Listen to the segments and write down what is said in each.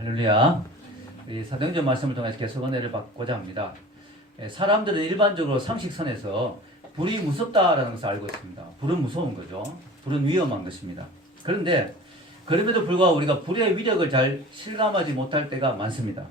할렐루야. 이 사도행전 말씀을 통해서 계속 은혜를 받고자 합니다. 사람들은 일반적으로 상식선에서 불이 무섭다라는 것을 알고 있습니다. 불은 무서운 거죠. 불은 위험한 것입니다. 그런데 그럼에도 불구하고 우리가 불의 위력을 잘 실감하지 못할 때가 많습니다.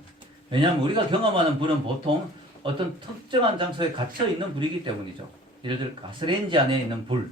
왜냐하면 우리가 경험하는 불은 보통 어떤 특정한 장소에 갇혀 있는 불이기 때문이죠. 예를 들어 가스레인지 안에 있는 불,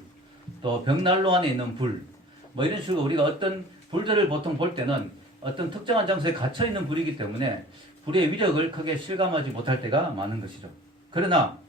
또 벽난로 안에 있는 불, 뭐 이런 식으로 우리가 어떤 불들을 보통 볼 때는 어떤 특정한 장소에 갇혀 있는 불이기 때문에 불의 위력을 크게 실감하지 못할 때가 많은 것이죠. 그러나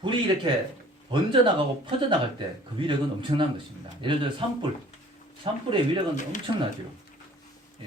불이 이렇게 번져나가고 퍼져나갈 때 그 위력은 엄청난 것입니다. 예를 들어 산불의 위력은 엄청나죠.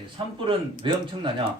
산불은 왜 엄청나냐?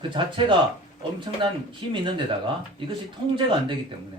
그 자체가 엄청난 힘이 있는 데다가 이것이 통제가 안 되기 때문에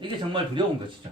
이게 정말 두려운 것이죠.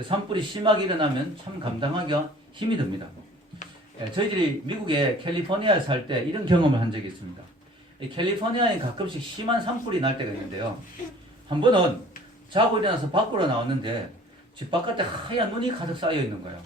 산불이 심하게 일어나면 참 감당하기가 힘이 듭니다. 저희들이 미국의 캘리포니아에 살 때 이런 경험을 한 적이 있습니다. 이 캘리포니아에 가끔씩 심한 산불이 날 때가 있는데요. 한 번은 자고 일어나서 밖으로 나왔는데 집 바깥에 하얀 눈이 가득 쌓여 있는 거예요.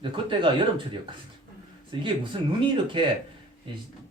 근데 그때가 여름철이었거든요. 그래서 이게 무슨 눈이 이렇게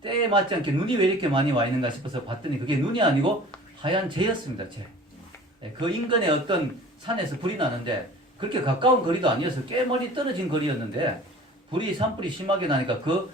때에 맞지 않게 눈이 왜 이렇게 많이 와 있는가 싶어서 봤더니 그게 눈이 아니고 하얀 재였습니다. 재. 그 인근의 어떤 산에서 불이 나는데 그렇게 가까운 거리도 아니어서 꽤 멀리 떨어진 거리였는데 산불이 심하게 나니까 그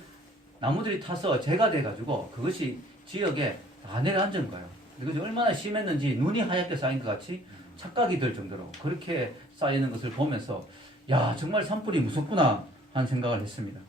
나무들이 타서 재가 돼가지고 그것이 지역에 다 내려앉은 거예요. 이것이 얼마나 심했는지 눈이 하얗게 쌓인 것 같이 착각이 들 정도로 그렇게 쌓이는 것을 보면서 야 정말 산불이 무섭구나 하는 생각을 했습니다.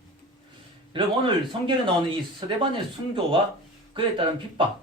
여러분 오늘 성경에 나오는 이 스데반의 순교와 그에 따른 핍박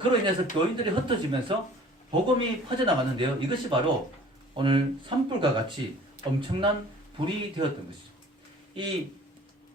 그로 인해서 교인들이 흩어지면서 복음이 퍼져나갔는데요. 이것이 바로 오늘 산불과 같이 엄청난 불이 되었던 것이죠. 이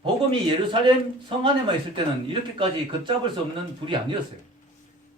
복음이 예루살렘 성 안에만 있을 때는 이렇게까지 걷잡을 수 없는 불이 아니었어요.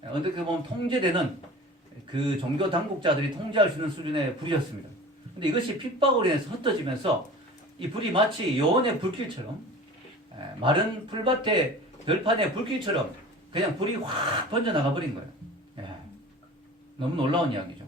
어떻게 보면 통제되는 그 종교 당국자들이 통제할 수 있는 수준의 불이었습니다. 근데 이것이 핍박으로 인해서 흩어지면서 이 불이 마치 여원의 불길처럼 마른 풀밭의 들판의 불길처럼 그냥 불이 확 번져나가 버린 거예요. 너무 놀라운 이야기죠.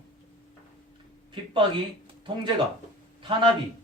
핍박이 통제가 탄압이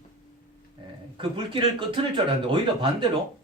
그 불길을 끄트릴 줄 알았는데 오히려 반대로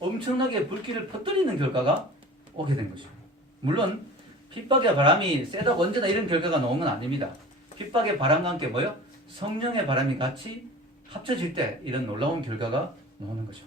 엄청나게 불길을 퍼뜨리는 결과가 오게 된 것입니다. 물론 핍박의 바람이 세다고 언제나 이런 결과가 나오는 건 아닙니다. 핍박의 바람과 함께 뭐요? 성령의 바람이 같이 합쳐질 때 이런 놀라운 결과가 나오는 거죠.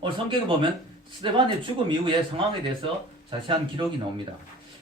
오늘 성경에 보면 스데반의 죽음 이후의 상황에 대해서 자세한 기록이 나옵니다.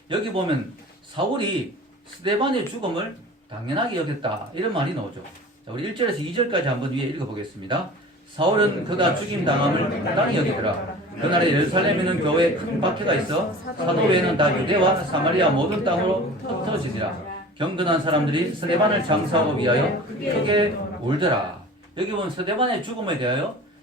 여기 보면 사울이 스데반의 죽음을 당연하게 여겼다 이런 말이 나오죠. 자, 우리 1절에서 2절까지 한번 위에 읽어보겠습니다. 사울은 그가 죽임당함을 마땅히 여기더라. 그날에 예루살렘에 있는 교회에 큰 박해가 있어 사도 외에는 다 유대와 사마리아 모든 땅으로 흩어지니라. 경건한 사람들이 스데반을 장사하고 위하여 크게 울더라. 여기 보면 스데반의 죽음에 대하여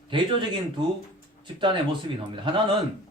대조적인 두 집단의 모습이 나옵니다. 하나는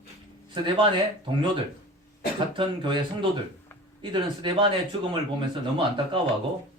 스데반의 동료들, 같은 교회 성도들, 이들은 스데반의 죽음을 보면서 너무 안타까워하고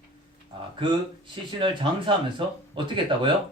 그 시신을 장사하면서 어떻게 했다고요?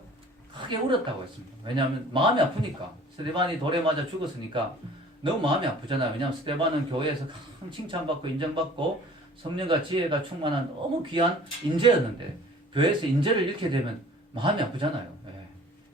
크게 울었다고 했습니다. 왜냐하면 마음이 아프니까 스데반이 돌에 맞아 죽었으니까 너무 마음이 아프잖아요. 왜냐하면 스데반은 교회에서 큰 칭찬받고 인정받고 성령과 지혜가 충만한 너무 귀한 인재였는데 교회에서 인재를 잃게 되면 마음이 아프잖아요.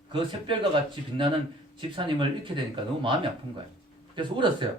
그 샛별과 같이 빛나는 집사님을 잃게 되니까 너무 마음이 아픈 거예요. 그래서 울었어요.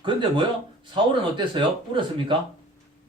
그런데 뭐요? 사울은 어땠어요? 울었습니까?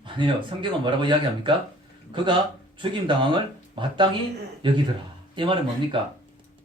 아니에요. 성경은 뭐라고 이야기합니까? 그가 죽임당함을 마땅히 여기더라. 이 말은 뭡니까?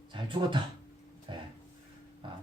잘 죽었다.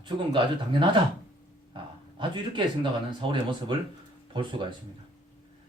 죽은 거 아주 당연하다. 아주 이렇게 생각하는 사울의 모습을 볼 수가 있습니다.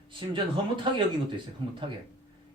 심지어 흐뭇하게 여긴 것도 있어요. 흐뭇하게.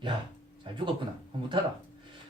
야, 잘 죽었구나. 흐뭇하다.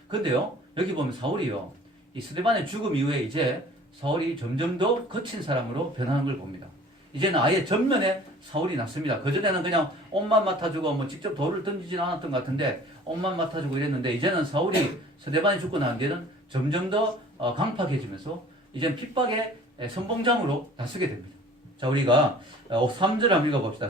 근데요, 여기 보면 사울이요. 이 스데반의 죽음 이후에 이제 사울이 점점 더 거친 사람으로 변하는 걸 봅니다. 이제는 아예 전면에 사울이 났습니다. 그전에는 그냥 옷만 맡아주고 뭐 직접 돌을 던지진 않았던 것 같은데 옷만 맡아주고 이랬는데 이제는 사울이 스데반이 죽고 난 뒤에는 점점 더 강팍해지면서 이제는 핍박의 선봉장으로 나서게 됩니다. 자, 우리가 3절 한번 읽어봅시다.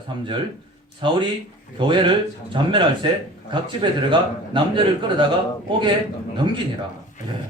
3절. 사울이 교회를 잔멸할새 각 집에 들어가 남자를 끌어다가 옥에 넘기니라.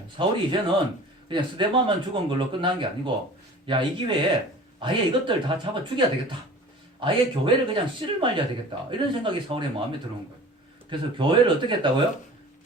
사울이 이제는 그냥 스데반만 죽은 걸로 끝난 게 아니고 야, 이 기회에 아예 이것들 다 잡아 죽여야 되겠다. 아예 교회를 그냥 씨를 말려야 되겠다. 이런 생각이 사울의 마음에 들어온 거예요. 그래서 교회를 어떻게 했다고요?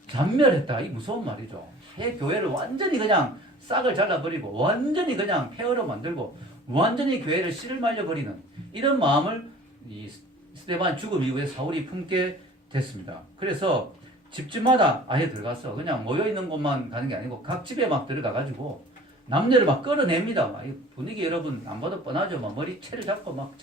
잔멸했다. 이 무서운 말이죠. 아예 교회를 완전히 그냥 싹을 잘라버리고 완전히 그냥 폐허로 만들고 완전히 교회를 씨를 말려버리는 이런 마음을 이 스데반 죽음 이후에 사울이 품게 됐습니다. 그래서 집집마다 아예 들어가서 그냥 모여있는 곳만 가는 게 아니고 각 집에 막 들어가가지고 남녀를 막 끌어냅니다. 막 분위기 여러분 안 봐도 뻔하죠. 막 머리채를 잡고 막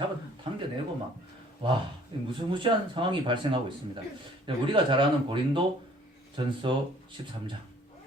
당겨내고 막 와, 무시무시한 상황이 발생하고 있습니다. 우리가 잘 아는 고린도 전서 13장.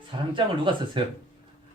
사랑장을 누가 썼어요?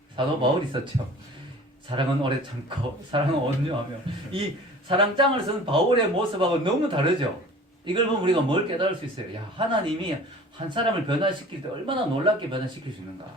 사도 바울이 썼죠. 사랑은 오래 참고, 사랑은 온유하며. 이 사랑장을 쓴 바울의 모습하고 너무 다르죠? 이걸 보면 우리가 뭘 깨달을 수 있어요? 야, 하나님이 한 사람을 변화시킬 때 얼마나 놀랍게 변화시킬 수 있는가.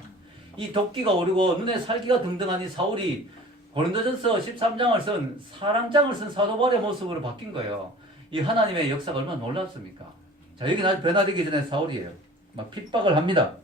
이 도끼가 오르고 눈에 살기가 등등한 이 사울이 고린도전서 13장을 쓴 사랑장을 쓴 사도 바울의 모습으로 바뀐 거예요. 이 하나님의 역사가 얼마나 놀랍습니까? 자, 여기는 아직 변화되기 전에 사울이에요. 막 핍박을 합니다.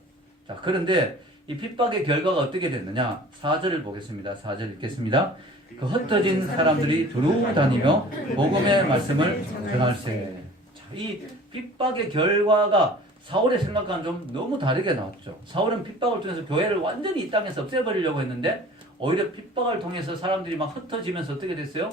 자, 그런데 이 핍박의 결과가 어떻게 됐느냐? 4절을 보겠습니다. 4절 읽겠습니다. 그 흩어진 사람들이 두루 다니며 복음의 말씀을 전할세. 자, 이 핍박의 결과가 사울의 생각과는 좀 너무 다르게 나왔죠. 사울은 핍박을 통해서 교회를 완전히 이 땅에서 없애버리려고 했는데 오히려 핍박을 통해서 사람들이 막 흩어지면서 어떻게 됐어요?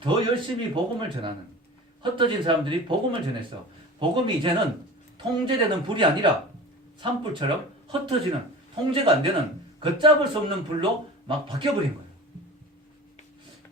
더 열심히 복음을 전하는 흩어진 사람들이 복음을 전했어. 복음이 이제는 통제되는 불이 아니라 산불처럼 흩어지는 통제가 안 되는 걷잡을 수 없는 불로 막 바뀌어버린 거예요.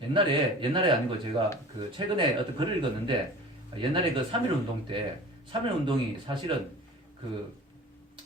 옛날에 아니고 제가 그 최근에 어떤 글을 읽었는데 옛날에 그 3.1운동 때 3.1운동이 사실은 그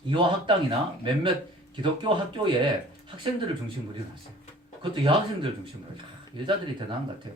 이화학당이나 몇몇 기독교 학교에 학생들을 중심으로 일어났어요. 그것도 여학생들을 중심으로. 여자들이 대단한 것 같아요.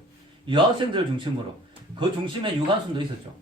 여학생들을 중심으로 그 중심에 유관순도 있었죠.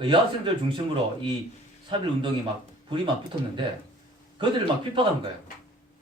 여학생들 중심으로 이 3.1운동이 막 불이 막 붙었는데 그들을 막 핍박한 거예요.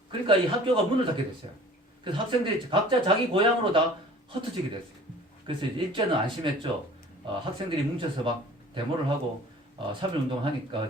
그러니까 이 학교가 문을 닫게 됐어요. 그래서 학생들이 각자 자기 고향으로 다 흩어지게 됐어요. 그래서 일제는 안심했죠. 학생들이 뭉쳐서 막 데모를 하고 3.1운동을 하니까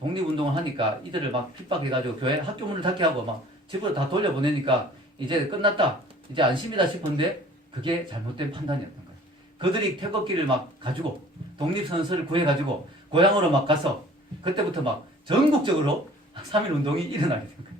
독립운동을 하니까 이들을 막 핍박해가지고 교회 학교 문을 닫게 하고 막 집으로 다 돌려보내니까 이제 끝났다. 이제 안심이다 싶은데 그게 잘못된 판단이었던 거예요. 그들이 태극기를 막 가지고 독립선서를 구해가지고 고향으로 막 가서 그때부터 막 전국적으로 3.1운동이 일어나게 된 거예요.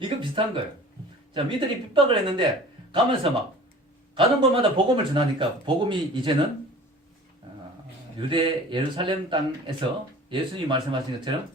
이건 비슷한 거예요. 자, 미들이 핍박을 했는데 가면서 막 가는 곳마다 복음을 전하니까 복음이 이제는 유대 예루살렘 땅에서 예수님이 말씀하신 것처럼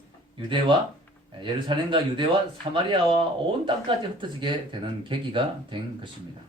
예루살렘과 유대와 사마리아와 온 땅까지 흩어지게 되는 계기가 된 것입니다.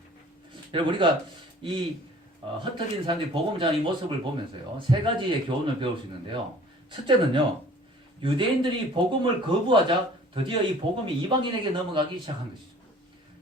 여러분 우리가 이 흩어진 사람들이 복음 전하는 이 모습을 보면서요 3가지의 교훈을 배울 수 있는데요. 첫째는요 유대인들이 복음을 거부하자 드디어 이 복음이 이방인에게 넘어가기 시작한 것이죠.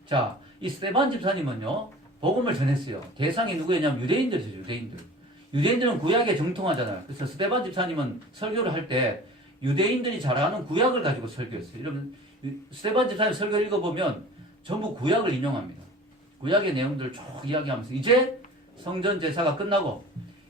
자, 이 스데반 집사님은요 복음을 전했어요. 대상이 누구였냐면 유대인들이죠. 유대인들은 구약에 정통하잖아요. 그래서 스데반 집사님은 설교를 할 때 유대인들이 잘 아는 구약을 가지고 설교했어요. 여러분 스데반 집사님 설교 읽어보면 전부 구약을 인용합니다. 구약의 내용들을 쭉 이야기하면서 이제 성전 제사가 끝나고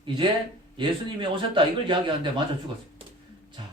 이제 예수님이 오셨다 이걸 이야기하는데 맞아 죽었어요. 자,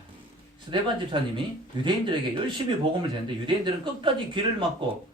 스데반 집사님이 유대인들에게 열심히 복음을 전했는데 유대인들은 끝까지 귀를 막고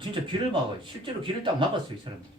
진짜 귀를 막아요. 실제로 귀를 딱 막았어요. 이 사람들.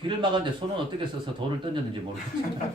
귀를 막았는데 손은 어떻게 써서 돌을 던졌는지 모르겠어요.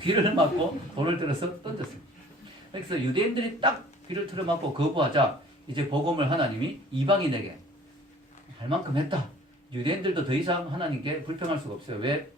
귀를 막고 돌을 들어서 던졌어요. 그래서 유대인들이 딱 귀를 틀어막고 거부하자 이제 복음을 하나님이 이방인에게 할 만큼 했다. 유대인들도 더 이상 하나님께 불평할 수가 없어요. 왜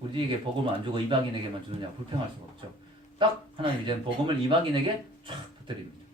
우리에게 복음을 안 주고 이방인에게만 주느냐 불평할 수가 없죠. 딱 하나님 이제 복음을 이방인에게 쫙 퍼뜨립니다.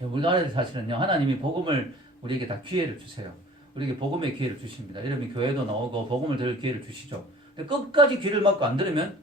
우리나라에서 사실은요 하나님이 복음을 우리에게 다 기회를 주세요. 우리에게 복음의 기회를 주십니다. 여러분이 교회도 나오고 복음을 들을 기회를 주시죠. 근데 끝까지 귀를 막고 안 들으면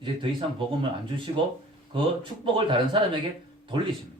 이제 더 이상 복음을 안 주시고 그 축복을 다른 사람에게 돌리십니다.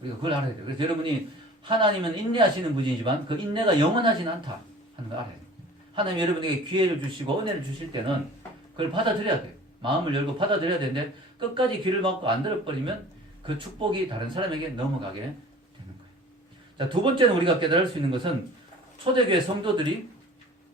우리가 그걸 알아야 돼요. 그래서 여러분이 하나님은 인내하시는 분이지만 그 인내가 영원하진 않다 하는 걸 알아야 돼요. 하나님 여러분에게 기회를 주시고 은혜를 주실 때는 그걸 받아들여야 돼요. 마음을 열고 받아들여야 되는데 끝까지 귀를 막고 안 들어버리면 그 축복이 다른 사람에게 넘어가게 되는 거예요. 자, 두 번째는 우리가 깨달을 수 있는 것은 초대교회 성도들이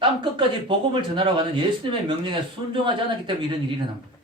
땅 끝까지 복음을 전하라고 하는 예수님의 명령에 순종하지 않았기 때문에 이런 일이 일어난 거예요.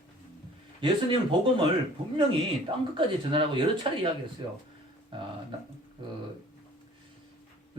예수님은 복음을 분명히 땅 끝까지 전하라고 여러 차례 이야기했어요.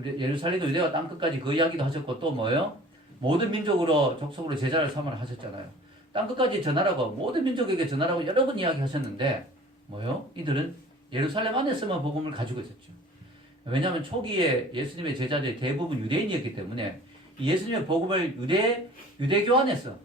예루살렘과 유대와 땅 끝까지 그 이야기도 하셨고 또 뭐예요? 모든 민족으로 족속으로 제자를 삼으라 하셨잖아요. 땅 끝까지 전하라고 모든 민족에게 전하라고 여러 번 이야기하셨는데 뭐예요? 이들은 예루살렘 안에서만 복음을 가지고 있었죠. 왜냐하면 초기에 예수님의 제자들이 대부분 유대인이었기 때문에 예수님의 복음을 유대교 안에서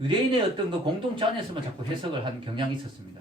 유대인의 어떤 그 공동체 안에서만 자꾸 해석을 한 경향이 있었습니다.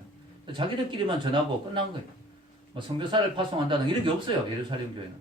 자기들끼리만 전하고 끝난 거예요. 뭐 선교사를 파송한다는 이런 게 없어요. 예루살렘 교회는.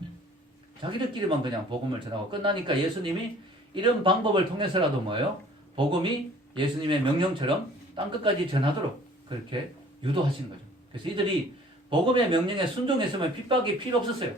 자기들끼리만 그냥 복음을 전하고 끝나니까 예수님이 이런 방법을 통해서라도 뭐예요? 복음이 예수님의 명령처럼 땅끝까지 전하도록 그렇게 유도하신 거죠. 그래서 이들이 복음의 명령에 순종했으면 핍박이 필요 없었어요.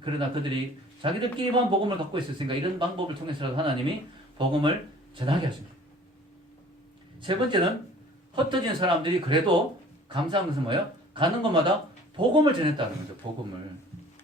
그러나 그들이 자기들끼리만 복음을 갖고 있었으니까 이런 방법을 통해서라도 하나님이 복음을 전하게 하십니다. 세 번째는 흩어진 사람들이 그래도 감사한 것은 뭐예요? 가는 곳마다 복음을 전했다는 거죠. 복음을.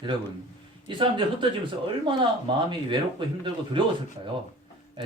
여러분, 이 사람들이 흩어지면서 얼마나 마음이 외롭고 힘들고 두려웠을까요?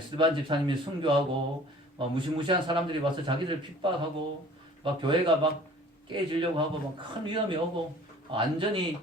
스데반 집사님이 순교하고 막 무시무시한 사람들이 와서 자기들 핍박하고 막 교회가 막 깨지려고 하고 막 큰 위험이 오고 안전이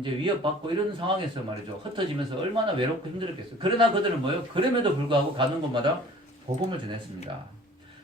이제 위협받고 이런 상황에서 말이죠. 흩어지면서 얼마나 외롭고 힘들었겠어요. 그러나 그들은 뭐예요? 그럼에도 불구하고 가는 곳마다 복음을 전했습니다.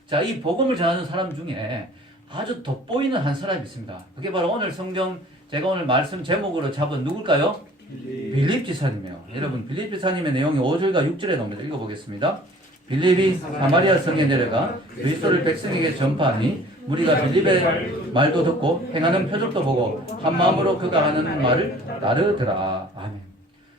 자, 이 복음을 전하는 사람 중에 아주 돋보이는 한 사람이 있습니다. 그게 바로 오늘 성경 제가 오늘 말씀 제목으로 잡은 누굴까요? 빌립 지사님이에요. 여러분, 빌립 지사님의 내용이 5절과 6절에 나옵니다. 읽어보겠습니다. 빌립이 사마리아 성에 내려가 그리스도를 백성에게 전파하니 무리가 빌립의 말도 듣고 행하는 표적도 보고 한 마음으로 그가 하는 말을 따르더라. 아멘.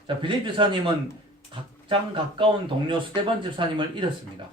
자, 빌립 지사님은 가장 가까운 동료 스데반 집사님을 잃었습니다.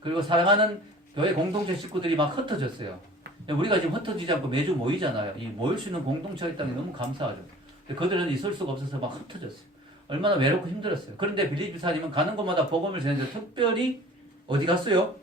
그리고 사랑하는 교회 공동체 식구들이 막 흩어졌어요. 우리가 지금 흩어지지 않고 매주 모이잖아요. 이 모일 수 있는 공동체가 있다는 게 너무 감사하죠. 근데 그들은 있을 수가 없어서 막 흩어졌어요. 얼마나 외롭고 힘들었어요. 그런데 빌립 지사님은 가는 곳마다 복음을 전했는데 특별히 어디 갔어요?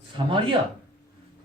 사마리아.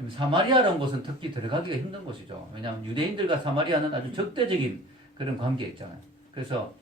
사마리아라는 곳은 특히 들어가기가 힘든 곳이죠. 왜냐하면 유대인들과 사마리아는 아주 적대적인 그런 관계가 있잖아요. 그래서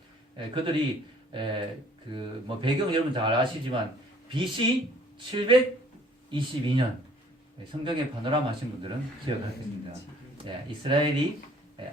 그들이 그 뭐 배경 여러분 잘 아시지만 BC 722년 성경의 파노라마 하신 분들은 기억하겠습니다. 이스라엘이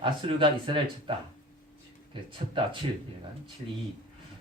아수르가 이스라엘 쳤다. 722.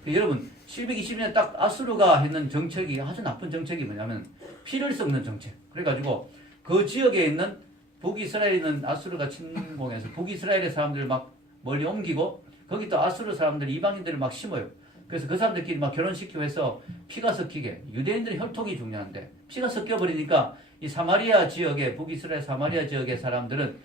여러분 722년 딱 아수르가 했는 정책이 아주 나쁜 정책이 뭐냐면 피를 섞는 정책. 그래가지고 그 지역에 있는 북이스라엘에 있는 아수르가 침공해서 북이스라엘의 사람들을 막 멀리 옮기고 거기 또 아수르 사람들이 이방인들을 막 심어요. 그래서 그 사람들끼리 막 결혼시키고 해서 피가 섞이게. 유대인들의 혈통이 중요한데 피가 섞여버리니까 이 사마리아 지역에 북이스라엘 사마리아 지역의 사람들은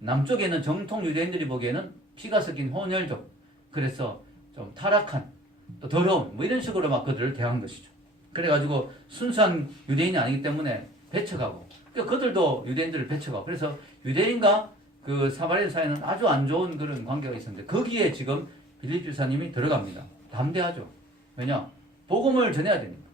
남쪽에 있는 정통 유대인들이 보기에는 피가 섞인 혼혈족. 그래서 좀 타락한 또 더러운 뭐 이런 식으로 막 그들을 대한 것이죠. 그래가지고 순수한 유대인이 아니기 때문에 배척하고 그러니까 그들도 유대인들을 배척하고 그래서 유대인과 그 사마리아 사이는 아주 안 좋은 그런 관계가 있었는데 거기에 지금 빌립 집사님이 들어갑니다. 담대하죠. 왜냐? 복음을 전해야 됩니다.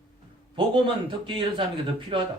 복음은 특히 이런 사람에게 더 필요하다.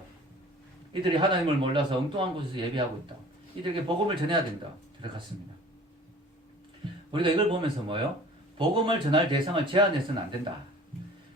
이들이 하나님을 몰라서 엉뚱한 곳에서 예배하고 있다. 이들에게 복음을 전해야 된다. 들어갔습니다. 우리가 이걸 보면서 뭐예요? 복음을 전할 대상을 제한해서는 안 된다.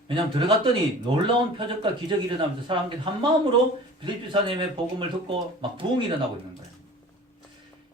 왜냐하면 들어갔더니 놀라운 표적과 기적이 일어나면서 사람들이 한 마음으로 빌립 집사님의 복음을 듣고 막 부흥이 일어나고 있는 거예요.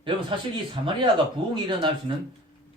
여러분 사실 이 사마리아가 부흥이 일어날 수 있는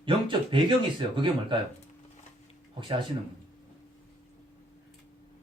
영적 배경이 있어요. 그게 뭘까요? 혹시 아시는 분?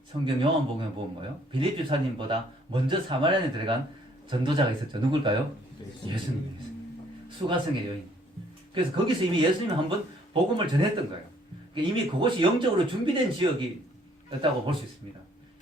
성경 요한복음에 보면 뭐예요? 빌립 집사님보다 먼저 사마리아에 들어간 전도자가 있었죠. 누굴까요? 예수님이었어요. 수가성의 여인. 그래서 거기서 이미 예수님이 한번 복음을 전했던 거예요. 이미 그것이 영적으로 준비된 지역이었다고 볼 수 있습니다.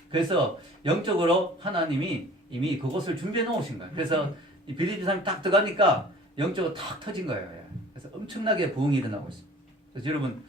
그래서 영적으로 하나님이 이미 그것을 준비해 놓으신 거예요. 그래서 이 빌립 집사님이 딱 들어가니까 영적으로 탁 터진 거예요. 그래서 엄청나게 부흥이 일어나고 있습니다. 그래서 여러분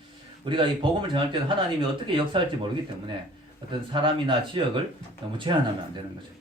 우리가 이 복음을 전할 때는 하나님이 어떻게 역사할지 모르기 때문에 어떤 사람이나 지역을 너무 제한하면 안 되는 거죠.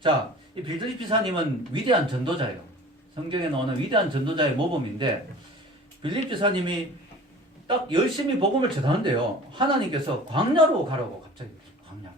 자, 이 빌립 집사님은 위대한 전도자예요. 성경에 나오는 위대한 전도자의 모범인데 빌립 집사님이 딱 열심히 복음을 전하는데요. 하나님께서 광야로 가라고 갑자기 광야.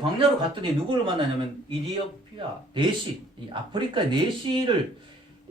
광야로 갔더니 누구를 만나냐면 이디오피아 내시, 이 아프리카 내시를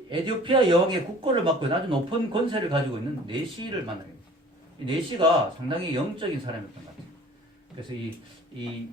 에티오피아 여왕의 국고를 맡고 아주 높은 권세를 가지고 있는 내시를 만나게 됩니다. 이 내시가 상당히 영적인 사람이었던 것 같아요. 그래서 이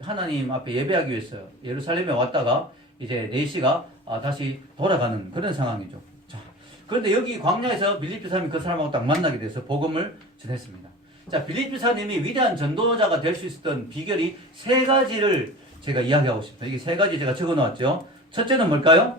하나님 앞에 예배하기 위해서 예루살렘에 왔다가 이제 내시가 다시 돌아가는 그런 상황이죠. 자, 그런데 여기 광야에서 빌립 집사님이 그 사람하고 딱 만나게 돼서 복음을 전했습니다. 자, 빌립 집사님이 위대한 전도자가 될 수 있었던 비결이 세 가지를 제가 이야기하고 싶습니다. 이게 세 가지 제가 적어 놓았죠. 첫째는 뭘까요?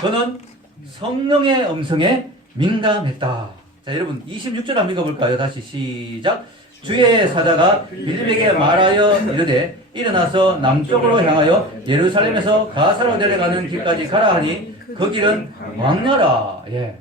그는 성령의 음성에 민감했다. 자, 여러분 26절 한번 읽어볼까요? 다시 시작. 주의 사자가 빌립에게 말하여 이르되 일어나서 남쪽으로 향하여 예루살렘에서 가사로 내려가는 길까지 가라 하니 그 길은 광야라. 예.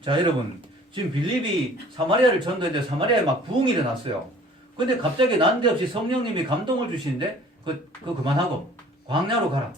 자, 여러분 지금 빌립이 사마리아를 전도했는데 사마리아에 막 부흥이 일어났어요. 근데 갑자기 난데없이 성령님이 감동을 주시는데 그거 그만하고 광야로 가라.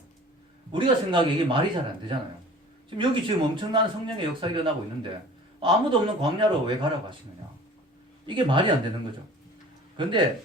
우리가 생각하기에 이게 말이 잘 안 되잖아요. 지금 여기 지금 엄청난 성령의 역사가 일어나고 있는데 아무도 없는 광야로 왜 가라고 하시느냐. 이게 말이 안 되는 거죠. 그런데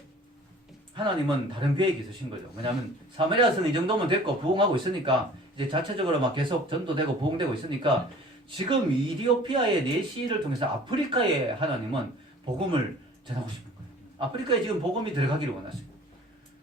하나님은 다른 계획이 있으신 거죠. 왜냐하면 사마리아서는 이 정도면 됐고 부흥하고 있으니까 이제 자체적으로 막 계속 전도되고 부흥되고 있으니까 지금 이디오피아의 내시를 통해서 아프리카에 하나님은 복음을 전하고 싶은 거예요. 아프리카에 지금 복음이 들어가기를 원하시고.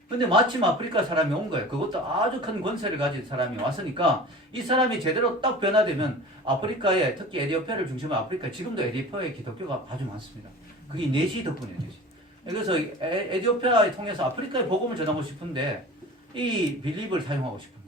근데 마침 아프리카 사람이 온 거예요. 그것도 아주 큰 권세를 가진 사람이 왔으니까 이 사람이 제대로 딱 변화되면 아프리카에 특히 에디오피아를 중심으로 아프리카에 지금도 에디오피아의 기독교가 아주 많습니다. 그게 내시 덕분이에요. 내시. 그래서 에디오피아를 통해서 아프리카에 복음을 전하고 싶은데 이 빌립을 사용하고 싶은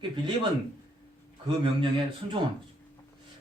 거예요. 빌립은 그 명령에 순종한 거죠.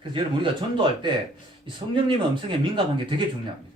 그래서 여러분 우리가 전도할 때 성령님의 음성에 민감한 게 되게 중요합니다.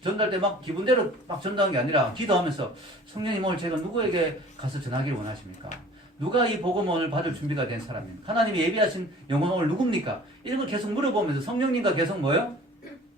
전도할 때 막 기분대로 막 전도하는 게 아니라 기도하면서 성령님 오늘 제가 누구에게 가서 전하기를 원하십니까? 누가 이 복음 오늘 받을 준비가 된 사람입니까? 하나님이 예비하신 영혼 오늘 누굽니까? 이런 걸 계속 물어보면서 성령님과 계속 뭐예요?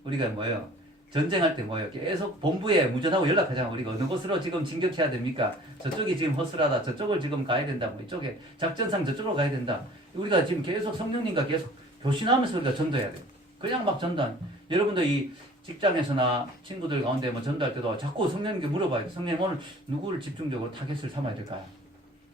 우리가 뭐예요? 전쟁할 때 뭐예요? 계속 본부에 무전하고 연락하잖아요. 우리가 어느 곳으로 지금 진격해야 됩니까? 저쪽이 지금 허술하다. 저쪽을 지금 가야 된다. 뭐 이쪽에 작전상 저쪽으로 가야 된다. 우리가 지금 계속 성령님과 계속 교신하면서 우리가 전도해야 돼요. 그냥 막 전도한. 여러분도 이 직장에서나 친구들 가운데 뭐 전도할 때도 자꾸 성령님께 물어봐요. 성령님 오늘 누구를 집중적으로 타겟을 삼아야 될까요?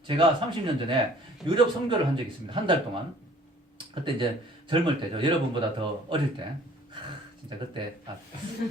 제가 30년 전에 유럽 선교를 한 적이 있습니다. 한 달 동안. 그때 이제 젊을 때죠. 여러분보다 더 어릴 때. 진짜 그때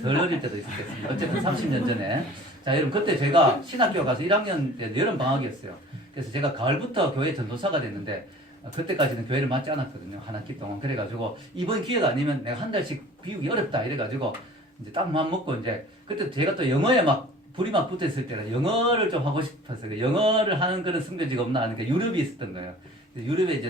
덜 어릴 때도 있을 때였습니다. 어쨌든 30년 전에. 자, 여러분 그때 제가 신학교 가서 1학년 때 여름 방학이었어요. 그래서 제가 가을부터 교회 전도사가 됐는데 그때까지는 교회를 맡지 않았거든요. 한 학기 동안. 그래가지고 이번 기회가 아니면 내가 한 달씩 비우기 어렵다 이래가지고 이제 딱 마음 먹고 이제 그때 제가 또 영어에 막 불이 막 붙어 있을 때라 영어를 좀 하고 싶어서 영어를 하는 그런 선교지가 없나 하니까 유럽이 있었던 거예요. 유럽에 이제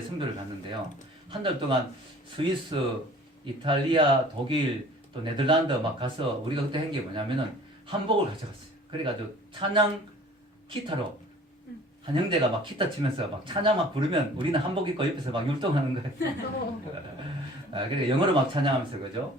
선교를 갔는데요. 한 달 동안 스위스, 이탈리아, 독일, 또 네덜란드 막 가서 우리가 그때 한 게 뭐냐면은 한복을 가져갔어요. 그래가지고 찬양 기타로 한 형제가 막 기타 치면서 막 찬양 막 부르면 우리는 한복 입고 옆에서 막 율동하는 거예요. 그러니까 영어로 막 찬양하면서 그죠?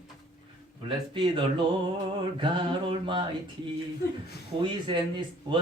Blessed be the Lord God Almighty, who is and is, who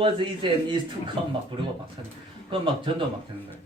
was, is and is to come 막 부르고 막 찬양. 그건 막 전도 막 되는 거예요.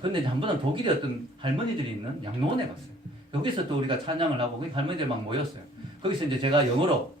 근데 이제 한 번은 독일에 어떤 할머니들이 있는 양로원에 갔어요. 거기서 또 우리가 찬양을 하고 거기 할머니들 막 모였어요. 거기서 이제 제가 영어로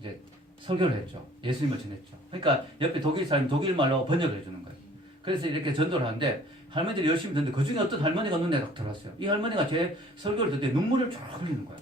이제 설교를 했죠. 예수님을 전했죠. 그러니까 옆에 독일 사람이 독일 말로 번역을 해주는 거예요. 그래서 이렇게 전도를 하는데 할머니들이 열심히 듣는데 그 중에 어떤 할머니가 눈에 딱 들어왔어요. 이 할머니가 제 설교를 듣는데 눈물을 쫙 흘리는 거예요.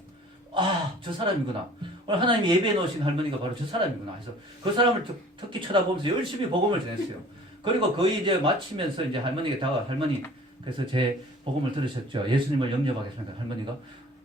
아, 저 사람이구나. 오늘 하나님이 예배해 놓으신 할머니가 바로 저 사람이구나. 해서 그 사람을 특히 쳐다보면서 열심히 복음을 전했어요. 그리고 거의 이제 마치면서 이제 할머니가 다가 할머니 그래서 제 복음을 들으셨죠. 예수님을 영접하겠습니다. 할머니가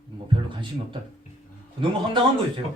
뭐 별로 관심이 없다. 너무 황당한 거죠, 제가.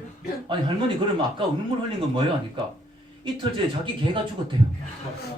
아니, 할머니 그러면 아까 눈물 흘린 건 뭐예요? 하니까 이틀 전에 자기 개가 죽었대요.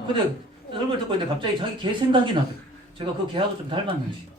근데 설교를 듣고 있는데 갑자기 자기 개 생각이 나더라고요. 제가 그 개하고 좀 닮았는지.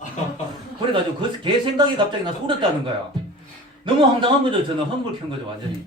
그래가지고 그 개 생각이 갑자기 나서 울었다는 거야. 너무 황당한 거죠. 저는 험불 켠 거죠, 완전히.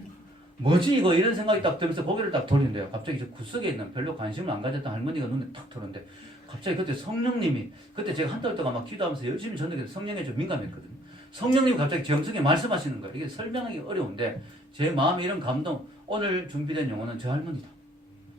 뭐지 이거 이런 생각이 딱 들면서 고개를 딱 돌리는데요. 갑자기 저 구석에 있는 별로 관심을 안 가졌던 할머니가 눈에 딱 들었는데 갑자기 그때 성령님이 그때 제가 한 달 동안 막 기도하면서 열심히 전도해서 성령에 좀 민감했거든요. 성령님이 갑자기 제 음성에 말씀하시는 거예요. 이게 설명하기 어려운데 제 마음에 이런 감동. 오늘 준비된 영혼은 저 할머니다.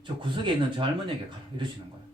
저 구석에 있는 저 할머니에게 가라 이러시는 거예요.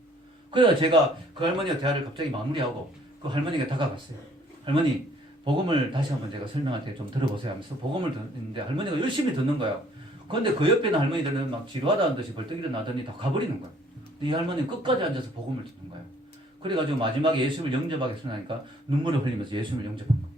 그래서 제가 그 할머니와 대화를 갑자기 마무리하고 그 할머니가 다가갔어요. 할머니 복음을 다시 한번 제가 설명할 때 좀 들어보세요 하면서 복음을 듣는데 할머니가 열심히 듣는 거예요. 그런데 그 옆에 있는 할머니들은 막 지루하다는 듯이 벌떡 일어나더니 다 가버리는 거예요. 이 할머니는 끝까지 앉아서 복음을 듣는 거예요. 그래가지고 마지막에 예수님을 영접하겠습니다 하니까 눈물을 흘리면서 예수님을 영접한 거예요.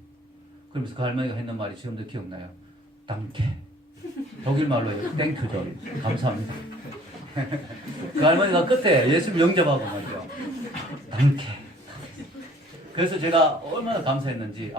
그러면서 그 할머니가 했는 말이 지금도 기억나요. 당케. 독일 말로 땡큐죠. 감사합니다. 그 할머니가 끝에 예수님 영접하고 말이죠. 당케. 그래서 제가 얼마나 감사했는지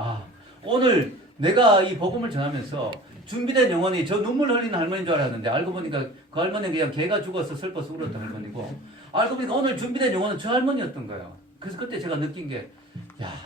오늘 내가 이 복음을 전하면서 준비된 영혼이 저 눈물 흘리는 할머니인 줄 알았는데 알고 보니까 그 할머니는 그냥 개가 죽어서 슬퍼서 울었던 할머니고 알고 보니까 오늘 준비된 영혼은 저 할머니였던 거예요. 그래서 그때 제가 느낀 게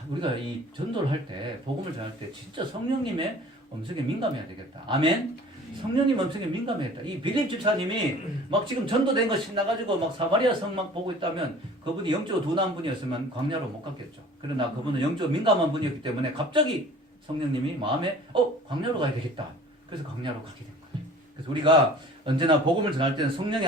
우리가 이 전도를 할 때 복음을 전할 때 진짜 성령님의 음성에 민감해야 되겠다. 아멘. 성령님 음성에 민감해야겠다. 이 빌립 집사님이 막 지금 전도된 거 신나가지고 막 사마리아 성 막 보고 있다면 그분이 영적으로 둔한 분이었으면 광야로 못 갔겠죠. 그러나 그분은 영적으로 민감한 분이었기 때문에 갑자기 성령님이 마음에 광야로 가야 되겠다. 그래서 광야로 가게 된 거예요. 그래서 우리가 언제나 복음을 전할 때는 성령의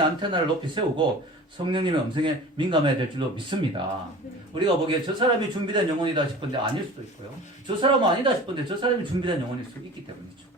안테나를 높이 세우고 성령님의 음성에 민감해야 될 줄로 믿습니다. 우리가 보기에 저 사람이 준비된 영혼이다 싶은데 아닐 수도 있고요. 저 사람은 아니다 싶은데 저 사람이 준비된 영혼일 수 있기 때문이죠.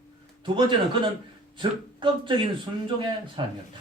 두 번째는 그는 적극적인 순종의 사람이었다.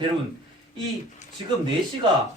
여러분, 이 지금 4시가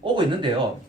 오고 있는데요.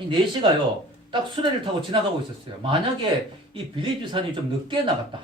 이 4시가요, 딱 수레를 타고 지나가고 있었어요. 만약에 이 빌립 집사님이 좀 늦게 나갔다.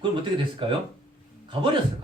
그럼 어떻게 됐을까요? 가버렸어.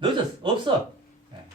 늦었어. 없어. 네.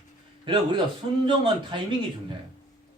여러분, 우리가 순종은 타이밍이 중요해요.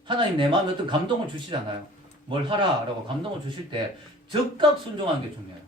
하나님 내 마음에 어떤 감동을 주시잖아요. 뭘 하라라고 감동을 주실 때 적극 순종하는 게 중요해요.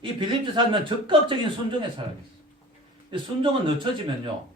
이 빌립 집사님은 적극적인 순종의 사람이었어요. 순종은 늦춰지면요,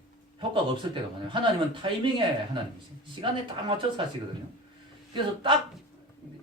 효과가 없을 때가 많아요. 하나님은 타이밍의 하나님이세요. 시간에 딱 맞춰서 하시거든요. 그래서 딱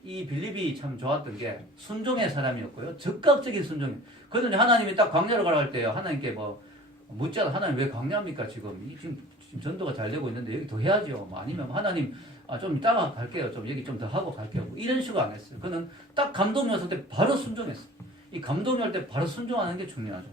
이 빌립이 참 좋았던 게 순종의 사람이었고요. 적극적인 순종. 그런데 하나님이 딱 광야로 가라 할 때요, 하나님께 뭐 묻잖아. 하나님 왜 광야입니까? 지금 전도가 잘 되고 있는데 여기 더 해야죠. 뭐 아니면 하나님 좀 이따가 갈게요. 좀 얘기 좀 더 하고 갈게요. 뭐 이런 식으로 안 했어요. 그는 딱 감동이 왔을 때 바로 순종했어요. 이 감동이 올 때 바로 순종하는 게 중요하죠.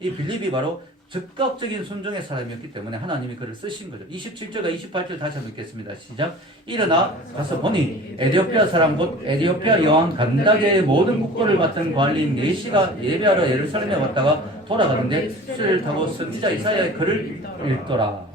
이 빌립이 바로 적극적인 순종의 사람이었기 때문에 하나님이 그를 쓰신 거죠. 27절과 28절 다시 한번 읽겠습니다. 시작. 일어나 가서 보니 에디오피아 사람 곧 에디오피아 여왕 간다게의 모든 국고를 맡은 관리인 네시가 예배하러 예루살렘에 왔다가 돌아가는데 수레를 타고 선지자 이사야의 글을 읽더라.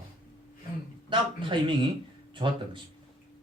딱 타이밍이 좋았던 것입니다.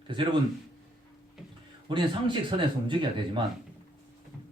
그래서 여러분, 우리는 상식선에서 움직여야 되지만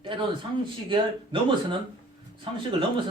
때로는 상식을 넘어서는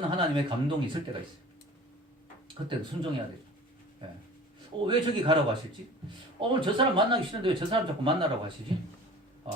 하나님의 감동이 있을 때가 있어요. 그때는 순종해야 되죠. 예. 왜 저기 가라고 하실지? 오늘 저 사람 만나기 싫은데 왜 저 사람 자꾸 만나라고 하시지?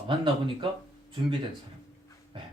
만나보니까 준비된 사람. 예.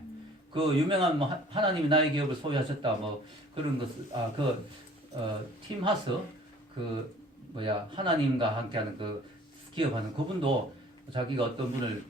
그 유명한 뭐 하나님이 나의 기업을 소유하셨다 뭐 그런 것을 팀 하스 하나님과 함께하는 그 기업하는 그분도 자기가 어떤 분을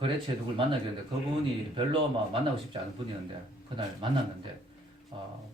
거래처에 누굴 만나게 했는데 그분이 별로 만나고 싶지 않은 분이었는데 그날 만났는데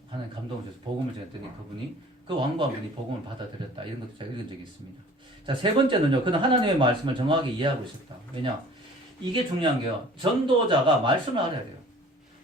하나님 감동을 줘서 복음을 전했더니 그분이 그 왕과 분이 복음을 받아들였다. 이런 것도 제가 읽은 적이 있습니다. 자, 세 번째는요. 그는 하나님의 말씀을 정확하게 이해하고 있었다. 왜냐? 이게 중요한 게요. 전도자가 말씀을 알아야 돼요.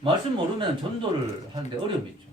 말씀 모르면 전도를 하는데 어려움이 있죠.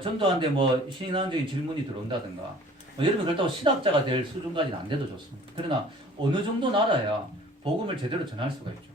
전도하는데 뭐 신앙적인 질문이 들어온다든가 여러분 그렇다고 신학자가 될 수준까지는 안 돼도 좋습니다. 그러나 어느 정도는 알아야 복음을 제대로 전할 수가 있죠.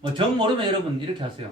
뭐 정 모르면 여러분 이렇게 하세요.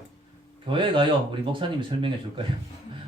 교회 가요. 우리 목사님이 설명해 줄 거예요.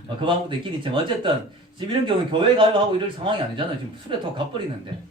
그 방법도 있긴 있지만 어쨌든 지금 이런 경우는 교회 가요 하고 이럴 상황이 아니잖아요. 지금 술에 더 가버리는데.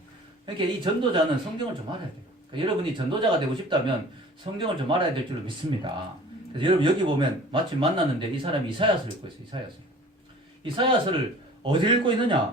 그러니까 이 전도자는 성경을 좀 알아야 돼요. 그러니까 여러분이 전도자가 되고 싶다면 성경을 좀 알아야 될 줄로 믿습니다. 그래서 여러분 여기 보면 마침 만났는데 이 사람이 이사야서를 읽고 있어요. 이사야서를 어디 읽고 있느냐?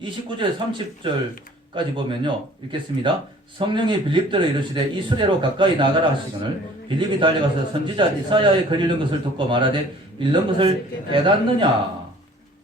29절 30절까지 보면요. 읽겠습니다. 성령이 빌립들을 이르시되 이 수레로 가까이 나가라 하시거늘 빌립이 달려가서 선지자 이사야의 글 읽는 것을 듣고 말하되 읽는 것을 깨닫느냐.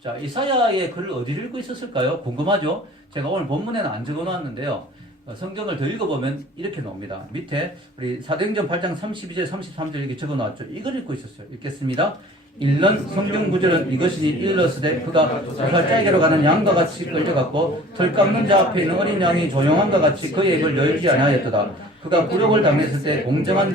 자, 이사야의 글을 어디 읽고 있었을까요? 궁금하죠? 제가 오늘 본문에는 안 적어놨는데요. 성경을 더 읽어보면 이렇게 나옵니다. 밑에 우리 사도행전 8장 32절 33절 이렇게 적어놨죠. 이걸 읽고 있었어요. 읽겠습니다. 읽는 성경 구절은 이것이니 일러스되 그가 도살자에게로 가는 양과 같이 끌려갔고 털 깎는 자 앞에 있는 어린 양이 조용함과 같이 그의 입을 열지 아니하였도다. 그가 굴욕을 당했을 때 공정한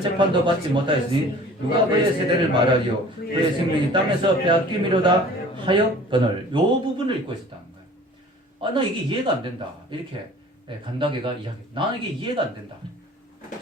재판도 받지 못하였으니 누가 그의 세대를 말하리요. 그의 생명이 땅에서 빼앗기미로다 하였거늘. 요 부분을 읽고 있었다는 거예요. 나 이게 이해가 안 된다. 이렇게 간다게가 이야기. 나는 이게 이해가 안 된다.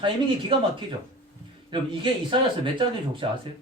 타이밍이 기가 막히죠. 여러분 이게 이사야서 몇 장인지 혹시 아세요?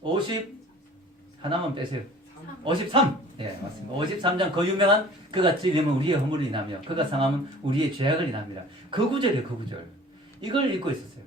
50 하나만 빼세요. 53. 예, 맞습니다. 53장 그 유명한 그가 찔리면 우리의 허물을 인하며 그가 상하면 우리의 죄악을 인합니다. 그 구절이에요. 그 구절. 이걸 읽고 있었어요.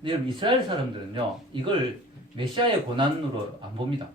근데 여러분 이스라엘 사람들은요. 이걸 메시아의 고난으로 안 봅니다.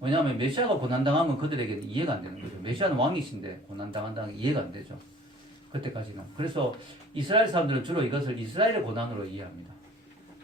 왜냐하면 메시아가 고난당하면 그들에게는 이해가 안 되는 거죠. 메시아는 왕이신데 고난당한다는 게 이해가 안 되죠. 그때까지는. 그래서 이스라엘 사람들은 주로 이것을 이스라엘의 고난으로 이해합니다.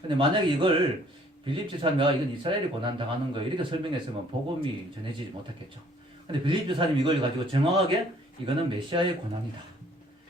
근데 만약에 이걸 빌립 집사님이 이건 이스라엘이 고난당하는 거예요. 이렇게 설명했으면 복음이 전해지지 못했겠죠. 근데 빌립 집사님이 이걸 가지고 정확하게 이거는 메시아의 고난이다.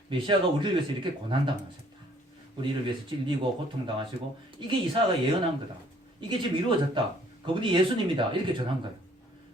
메시아가 우리를 위해서 이렇게 고난당하셨다. 우리를 위해서 찔리고 고통당하시고 이게 이사야가 예언한 거다. 이게 지금 이루어졌다. 그분이 예수님이다. 이렇게 전한 거예요.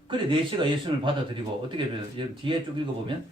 그래 내시가 예수님을 받아들이고 어떻게 보면 뒤에 쭉 읽어보면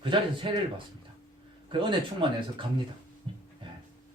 그 자리에서 세례를 받습니다. 그 은혜 충만해서 갑니다. 예.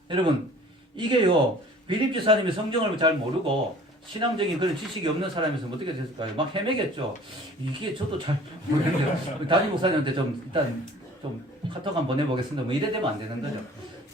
여러분 이게요 빌립 지사님이 성경을 잘 모르고 신앙적인 그런 지식이 없는 사람이었으면 어떻게 됐을까요? 막 헤매겠죠. 이게 저도 잘 모르겠는데 담임 목사님한테 좀 일단 좀 카톡 한번 보내보겠습니다. 뭐 이래 되면 안 되는 거죠.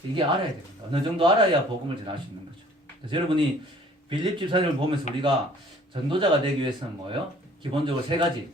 이게 알아야 됩니다. 어느 정도 알아야 복음을 전할 수 있는 거죠. 그래서 여러분이 빌립 집사님을 보면서 우리가 전도자가 되기 위해서는 뭐예요? 기본적으로 세 가지.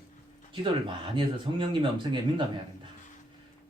기도를 많이 해서 성령님의 음성에 민감해야 된다.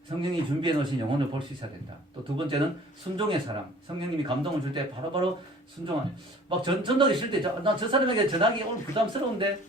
성령이 준비해 놓으신 영혼을 볼 수 있어야 된다. 또 두 번째는 순종의 사람. 성령님이 감동을 줄 때 바로바로 순종한. 막 전도하기 싫을 때, 나 저 사람에게 전하기 오늘 부담스러운데,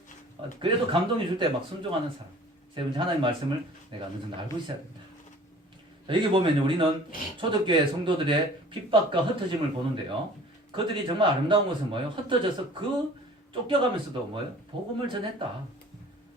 그래도 감동이 줄 때 막 순종하는 사람. 세 번째, 하나님의 말씀을 내가 어느 정도 알고 있어야 된다. 자, 여기 보면 우리는 초대교회 성도들의 핍박과 흩어짐을 보는데요. 그들이 정말 아름다운 것은 뭐예요? 흩어져서 쫓겨가면서도 뭐예요? 복음을 전했다.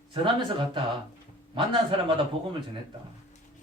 전하면서 갔다. 만난 사람마다 복음을 전했다.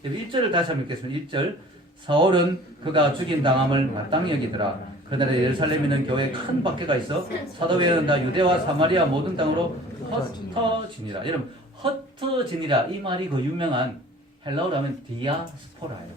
1절을 다시 한번 읽겠습니다. 1절 사울은 그가 죽인 당함을 마땅히 여기더라. 그날에 예루살렘에는 교회에 큰 박해가 있어 사도회는 다 유대와 사마리아 모든 땅으로 흩어지니라. 여러분 흩어지니라 이 말이 그 유명한 헬라어로 하면 디아스포라예요.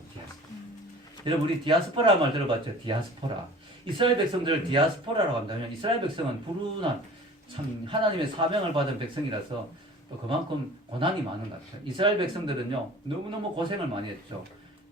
여러분 우리 디아스포라 말 들어봤죠? 디아스포라. 이스라엘 백성들을 디아스포라라고 한다면 이스라엘 백성은 불운한 참 하나님의 사명을 받은 백성이라서 또 그만큼 고난이 많은 것 같아요. 이스라엘 백성들은요 너무너무 고생을 많이 했죠.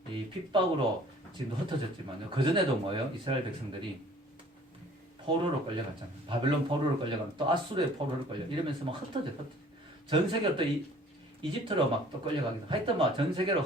이 핍박으로 지금도 흩어졌지만요. 그전에도 뭐예요? 이스라엘 백성들이 포로로 끌려갔잖아요. 바벨론 포로로 끌려가면 또 아수르의 포로로 끌려 이러면서 막 흩어져. 전 세계로 또 이집트로 막 또 끌려가기도 하여튼 막 전 세계로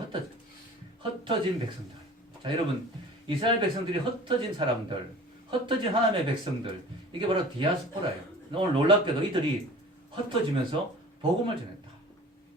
흩어진 백성들. 자 여러분 이스라엘 백성들이 흩어진 사람들, 흩어진 하나님의 백성들 이게 바로 디아스포라예요. 오늘 놀랍게도 이들이 흩어지면서 복음을 전했다.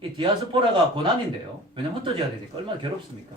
이 디아스포라가 고난인데요. 왜냐면 흩어져야 되니까 얼마나 괴롭습니까?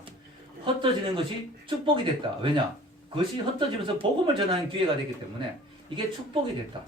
흩어지는 것이 축복이 됐다. 왜냐? 그것이 흩어지면서 복음을 전하는 기회가 되기 때문에 이게 축복이 됐다.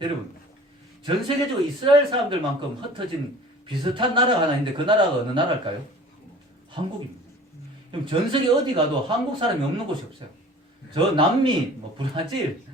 여러분 전 세계적으로 이스라엘 사람들만큼 흩어진 비슷한 나라가 하나 있는데 그 나라가 어느 나라일까요? 한국입니다. 그럼 전 세계 어디 가도 한국 사람이 없는 곳이 없어요. 저 남미, 뭐 브라질,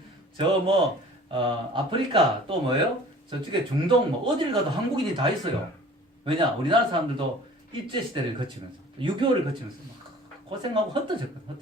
아프리카 또 뭐예요? 저쪽에 중동 뭐 어딜 가도 한국인이 다 있어요. 왜냐? 우리나라 사람들도 일제시대를 거치면서 6.25를 거치면서 막 고생하고 흩어졌거든요.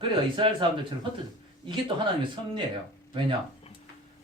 그래가 이스라엘 사람들처럼 흩어졌어요. 이게 또 하나님의 섭리예요. 왜냐?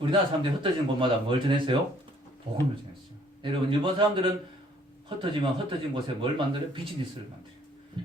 우리나라 사람들이 흩어진 곳마다 뭘 전했어요? 복음을 전했어요. 여러분 일본 사람들은 흩어지면 흩어진 곳에 뭘 만들어요? 비즈니스를 만들어요.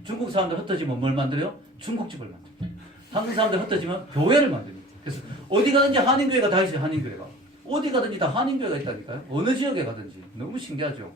중국 사람들 흩어지면 뭘 만들어요? 중국집을 만들어요. 한국 사람들 흩어지면 교회를 만듭니다. 그래서 어디 가든지 한인교회가 다 있어요. 한인교회가. 어디 가든지 다 한인교회가 있다니까요. 어느 지역에 가든지. 너무 신기하죠.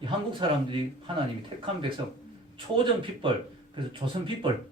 이 한국 사람들이 하나님이 택한 백성, 초전 핏벌, 그래서 조선 핏벌,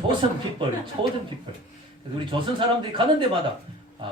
조선 핏벌, 초전 핏벌. 그래서 우리 조선 사람들이 가는 데마다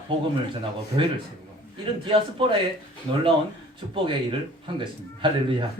복음을 전하고 교회를 세우고 이런 디아스포라의 놀라운 축복의 일을 한 것입니다. 할렐루야.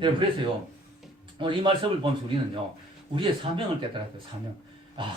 여러분 그래서요. 오늘 이 말씀을 보면서 우리는요. 우리의 사명을 깨달아야 돼요. 사명.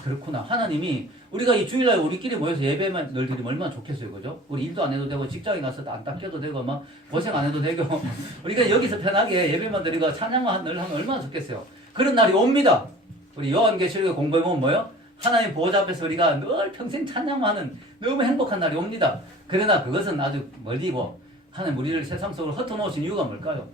그렇구나. 하나님이 우리가 이 주일날 우리끼리 모여서 예배만 늘 드리면 얼마나 좋겠어요. 그죠? 우리 일도 안 해도 되고 직장에 가서 안 닦여도 되고 막 고생 안 해도 되고 우리가 여기서 편하게 예배만 드리고 찬양만 늘 하면 얼마나 좋겠어요. 그런 날이 옵니다. 우리 요한계시록에 공부해보면 뭐요? 하나님 보호자 앞에서 우리가 늘 평생 찬양만 하는 너무 행복한 날이 옵니다. 그러나 그것은 아주 멀리고 하나님 우리를 세상 속으로 흩어놓으신 이유가 뭘까요?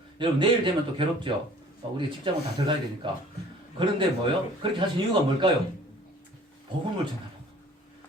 여러분 내일 되면 또 괴롭죠. 우리 직장을 다 들어가야 되니까. 그런데 뭐요? 그렇게 하신 이유가 뭘까요? 복음을 전하라고.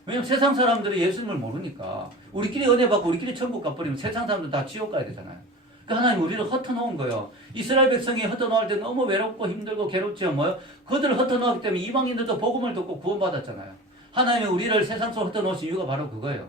왜냐면 세상 사람들이 예수님을 모르니까 우리끼리 은혜 받고 우리끼리 천국 가버리면 세상 사람들 다 지옥 가야 되잖아요. 그러니까 하나님 우리를 흩어놓은 거예요. 이스라엘 백성이 흩어놓을 때 너무 외롭고 힘들고 괴롭죠. 뭐요? 그들을 흩어놓았기 때문에 이방인들도 복음을 듣고 구원받았잖아요. 하나님이 우리를 세상 속으로 흩어놓으신 이유가 바로 그거예요.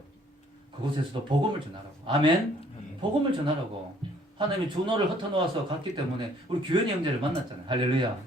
그곳에서도 복음을 전하라고. 아멘. 복음을 전하라고. 하나님이 준호를 흩어놓아서 갔기 때문에 우리 규현이 형제를 만났잖아요. 할렐루야.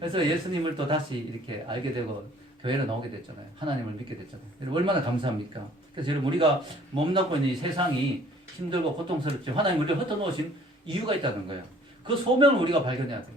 그래서 예수님을 또 다시 이렇게 알게 되고 교회로 나오게 됐잖아요. 하나님을 믿게 됐잖아요. 여러분 얼마나 감사합니까? 그래서 여러분 우리가 몸담고 있는 이 세상이 힘들고 고통스럽죠. 하나님 우리를 흩어놓으신 이유가 있다는 거예요. 그 소명을 우리가 발견해야 돼요.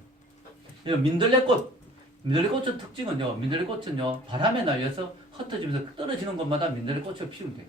여러분 민들레꽃의 특징은요. 민들레꽃은요. 바람에 날려서 흩어지면서 떨어지는 곳마다 민들레꽃을 피운대요.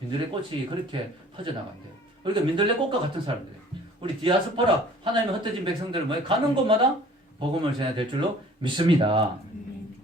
민들레꽃이 그렇게 퍼져나간대요. 우리가 민들레꽃과 같은 사람들이에요. 우리 디아스포라 하나님의 흩어진 백성들은 뭐예요? 가는 곳마다 복음을 전해야 될 줄로 믿습니다.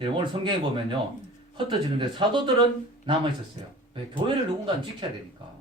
오늘 성경에 보면요. 흩어지는데 사도들은 남아있었어요. 왜? 교회를 누군가는 지켜야 되니까.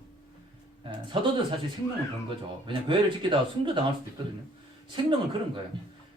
사도들 사실 생명을 건 거죠. 왜냐하면 교회를 지키다가 순교당할 수도 있거든요. 생명을 그런 거예요.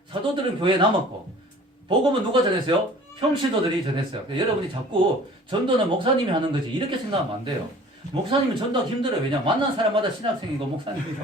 사도들은 교회에 남았고 복음은 누가 전했어요? 평신도들이 전했어요. 여러분이 자꾸 전도는 목사님이 하는 거지 이렇게 생각하면 안 돼요. 목사님은 전도하기 힘들어요. 왜냐 만난 사람마다 신학생이고 목사님이고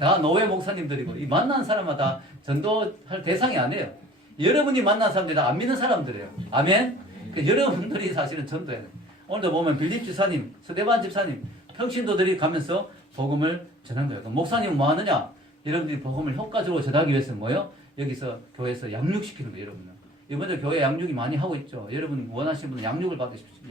다 노예 목사님들이고 이 만난 사람마다 전도할 대상이 아니에요. 여러분이 만난 사람들이 다 안 믿는 사람들이에요. 아멘? 여러분들이 사실은 전도해야 돼요. 오늘도 보면 빌립 집사님, 스데반 집사님, 평신도들이 가면서 복음을 전한 거예요. 그럼 목사님은 뭐 하느냐? 여러분들이 복음을 효과적으로 전하기 위해서는 뭐예요? 여기서 교회에서 양육시키는 거예요. 여러분은. 이번에 교회 양육이 많이 하고 있죠. 여러분 원하시는 분은 양육을 받으십시오.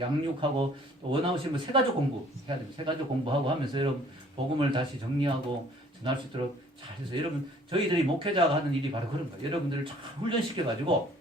양육하고 또 원하시는 분 새가족 공부해야 됩니다. 새가족 공부하고 하면서 여러분 복음을 다시 정리하고 전할 수 있도록 잘해서 여러분 저희들이 목회자가 하는 일이 바로 그런 거예요. 여러분들을 잘 훈련시켜가지고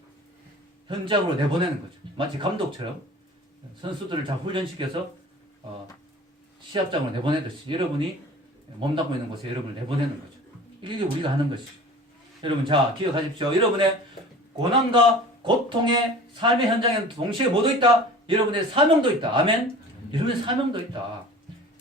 현장으로 내보내는 거죠. 마치 감독처럼 선수들을 잘 훈련시켜서 시합장으로 내보내듯이 여러분이 몸담고 있는 곳에 여러분을 내보내는 거죠. 이게 우리가 하는 것이죠. 여러분 자 기억하십시오. 여러분의 고난과 고통의 삶의 현장에는 동시에 뭐도 있다? 여러분의 사명도 있다. 아멘? 여러분의 사명도 있다.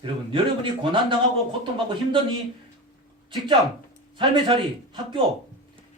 여러분이 고난당하고 고통받고 힘든 이 직장, 삶의 자리, 학교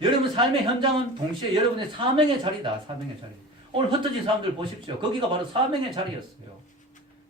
여러분 삶의 현장은 동시에 여러분의 사명의 자리다. 사명의 자리. 오늘 흩어진 사람들 보십시오. 거기가 바로 사명의 자리였어요.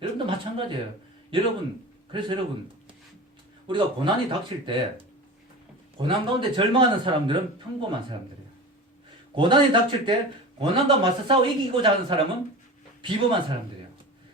여러분도 마찬가지예요. 그래서 여러분 우리가 고난이 닥칠 때 고난 가운데 절망하는 사람들은 평범한 사람들이에요. 고난이 닥칠 때 고난과 맞서 싸워 이기고자 하는 사람은 비범한 사람들이에요.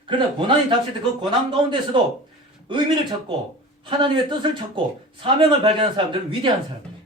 그러나 고난이 닥칠 때 그 고난 가운데서도 의미를 찾고 하나님의 뜻을 찾고 사명을 발견하는 사람들은 위대한 사람들이에요.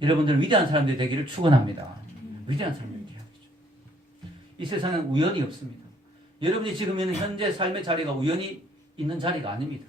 여러분들은 위대한 사람들이 되기를 축원합니다. 위대한 사람들이 되야죠. 이 세상은 우연이 없습니다. 여러분이 지금 있는 현재 삶의 자리가 우연히 있는 자리가 아닙니다.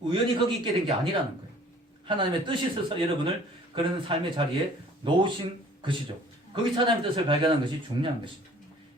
우연히 거기 있게 된 게 아니라는 거예요. 하나님의 뜻이 있어서 여러분을 그런 삶의 자리에 놓으신 것이죠. 거기서 하나님의 뜻을 발견하는 것이 중요한 것입니다.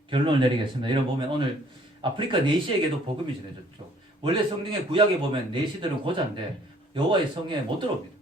결론을 내리겠습니다. 여러분 보면 오늘 아프리카 내시에게도 복음이 전해졌죠. 원래 성경의 구약에 보면 내시들은 고자인데 여호와의 성에 못 들어옵니다.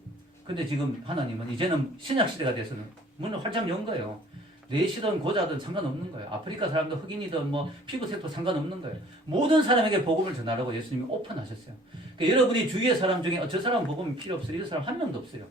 근데 지금 하나님은 이제는 신약 시대가 돼서는 문을 활짝 연 거예요. 내시든 고자든 상관없는 거예요. 아프리카 사람도 흑인이든 뭐 피부색도 상관없는 거예요. 모든 사람에게 복음을 전하라고 예수님이 오픈하셨어요. 그러니까 여러분이 주위의 사람 중에 저 사람은 복음이 필요 없어요. 이런 사람 한 명도 없어요.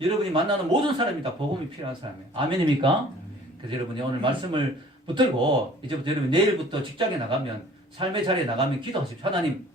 여러분이 만나는 모든 사람이 다 복음이 필요한 사람이에요. 아멘입니까? 그래서 여러분이 오늘 말씀을 붙들고 이제부터 여러분 내일부터 직장에 나가면 삶의 자리에 나가면 기도하십시오. 하나님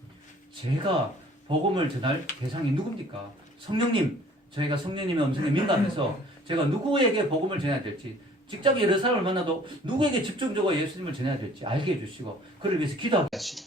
제가 복음을 전할 대상이 누굽니까? 성령님 저희가 성령님의 음성에 민감해서 제가 누구에게 복음을 전해야 될지 직장에 여러 사람을 만나도 누구에게 집중적으로 예수님을 전해야 될지 알게 해주시고 그를 위해서 기도하게 하시고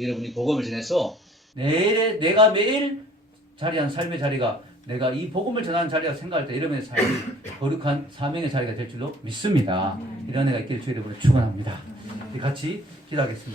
여러분이 복음을 전해서 내가 매일 자리한 삶의 자리가 내가 이 복음을 전하는 자리라고 생각할 때 여러분의 삶이 거룩한 사명의 자리가 될 줄로 믿습니다. 이런 애가 있기를 주의 이름으로 축원합니다. 같이 기도하겠습니다.